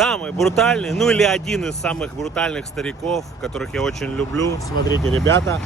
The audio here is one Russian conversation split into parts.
Самый брутальный, ну или один из самых брутальных стариков, которых я очень люблю. Смотрите, ребята,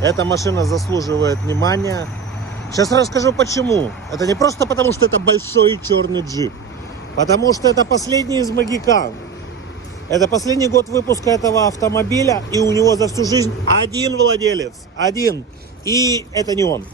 эта машина заслуживает внимания. Сейчас расскажу почему. Это не просто потому, что это большой черный джип. Потому что это последний из Могикан. Это последний год выпуска этого автомобиля. И у него за всю жизнь один владелец. Один. И это не он.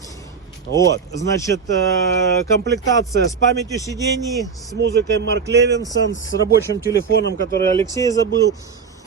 Вот, значит, комплектация с памятью сидений, с музыкой Марк Левинсон, с рабочим телефоном, который Алексей забыл.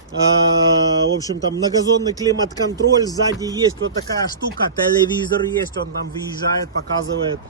В общем, там многозонный климат-контроль, сзади есть вот такая штука, телевизор есть, он там выезжает, показывает.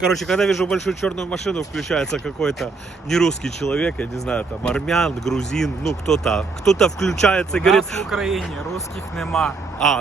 Короче, когда вижу большую черную машину, включается какой-то нерусский человек, я не знаю, там армян, грузин, ну кто-то включается и говорит... У нас в Украине русских нема.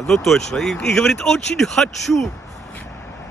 Ну точно, и говорит, очень хочу.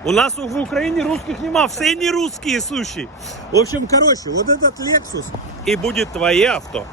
У нас в Украине русских нема, все не русские, слушай. В общем, короче, вот этот Lexus и будет твое авто.